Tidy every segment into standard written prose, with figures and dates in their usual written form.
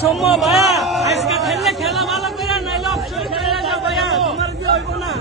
সৌম্য ভাইয়া আজকে খেললে খেলা ভালো করে নাইলে অপশন খেলে যাও ভাইয়া, তোমার কি হইব না?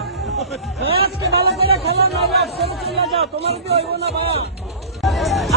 আজকে ভালো করে খেলা নাইলে অপশন চলে যাও, তোমার কি হইব না ভাইয়া?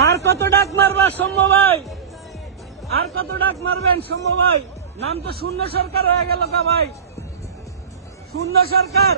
আর কত ডাক মারবা সৌম্য ভাই? আর কত ডাক মারবেন সৌম্য ভাই? নাম তো শূন্য সরকার হয়ে গেল কা ভাই, শূন্য সরকার।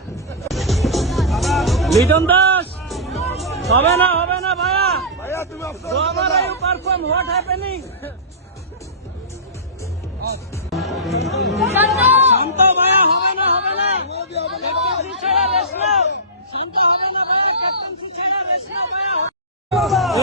লিটন দাস হবে না ভাইয়া, ইউ পারফর্ম, হোয়াট হ্যাপেনিং? শান্ত ভাইয়া, হবে না ক্যাপ্টেন্সি ছেড়ে রেস্ট নাও। শান্ত হবে না ভাইয়া, ক্যাপ্টেন্সি ছেড়ে রেস্ট নাও ভাইয়া।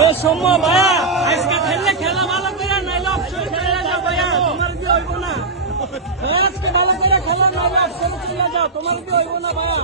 এ সৌম্য ভাইয়া আজকে খেললে খেলা ভালো করে নাইলে অপশন খেলে যাও ভাইয়া, তোমার কি হইব না? আজকে ভালো করে খেলা নাইলে অপশন চলে যাও, তোমার কি হইব না ভাইয়া?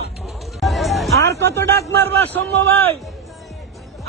আর কত ডাক মারবা সৌম্য ভাই?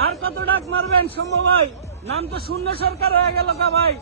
আর কত ডাক মারবেন সৌম্য ভাই? নাম তো শূন্য সরকার হয়ে গেল কা ভাই,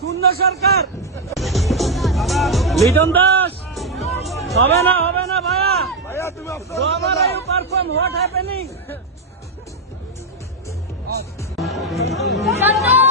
শূন্য সরকার। লিটন দাস হবে না ভাইয়া, ইউ পারফর্ম, হোয়াট হ্যাপেনিং?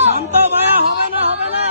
শান্ত ভাইয়া, হবে না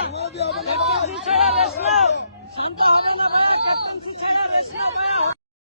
ক্যাপ্টেন্সি ছেড়ে রেস্ট নাও। শান্ত হবে না ভাইয়া, ক্যাপ্টেন্সি ছেড়ে রেস্ট নাও ভাইয়া।